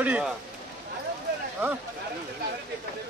ready হ্যাঁ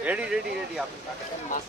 ready ready ready আপনি মাছ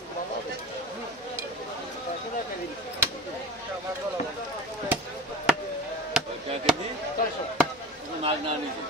মাছ না নিছে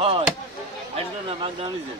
হয় এটা না মাছ না নিছে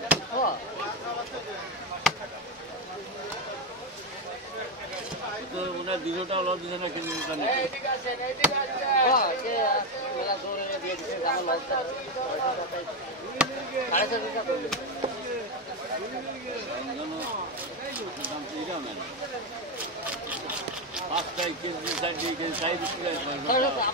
তো ওনার 200 টাকা লস দিছে না কিন্তু আমি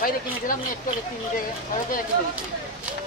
বাইরে কিনেছিলাম একটু 3 টাকা 3.5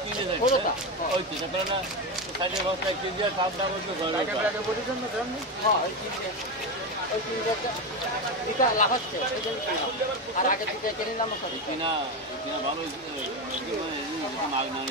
কিনে দিচ্ছি ছোটটা ওই তো না সাইডে বস্তা কেজি আর দাম দাম হচ্ছে ঘরে হ্যাঁ ওই 3 টাকা এটা লাভ হচ্ছে আর আগে থেকে কিনে নিলাম কিনা কিনা ভালো মাছ না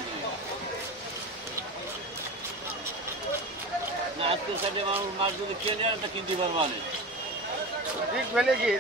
না আজকে সাইডে মাছ যদি কিনে নেয় তা কিনতে পারবা না ঠিক ফেলে গিয়ে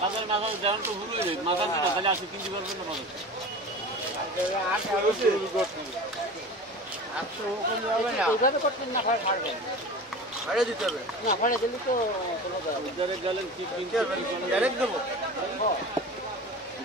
মাছের মাথা যেমন তো ভুল হয়ে মাথা না তাহলে আজকে কিনতে পারবেন না মাছ ওইভাবে করতেন না ছাড়বেন ভাড়া দিতে হবে না ভাড়া দিলে তো উদ্ধারে গেলেন কি কিনতে ডাইরেক্ট দেবো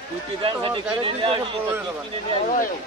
কুটি দেন সেটা কিনে নিয়ে আসি কিনে নিয়ে আসি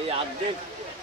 এই অর্ধেক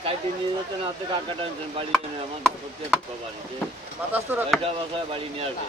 কাইটে নিয়ে যেতেন অর্ধেক আঁকা টানছেন বাড়ি জানে আমার করতে বাড়ি যে পয়সা বাসায় বাড়ি নিয়ে আসবে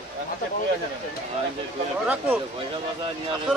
পয়সা বাসায় নিয়ে আসবে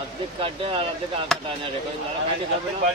অর্ধেক কাটে আর অর্ধেক আঁকা টানে রেখে তারা কাটে খাবে না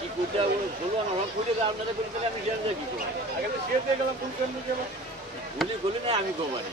কি কুটে খুলবো না খুলে আপনারা করে তাহলে আমি জানি কি করবো গুলি না আমি কোবারি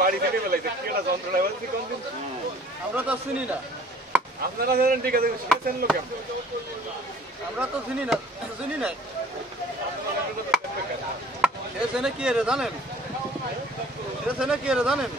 বাড়ি থেকে বেলাইছে কি একটা যন্ত্রণা বলছি কোনদিন আমরা তো চিনি না আপনারা জানেন ঠিক আছে শিখেছেন লোক আমরা তো চিনি না চিনি নাই সে সেনে কি রে জানেন সে সেনে কি রে জানেন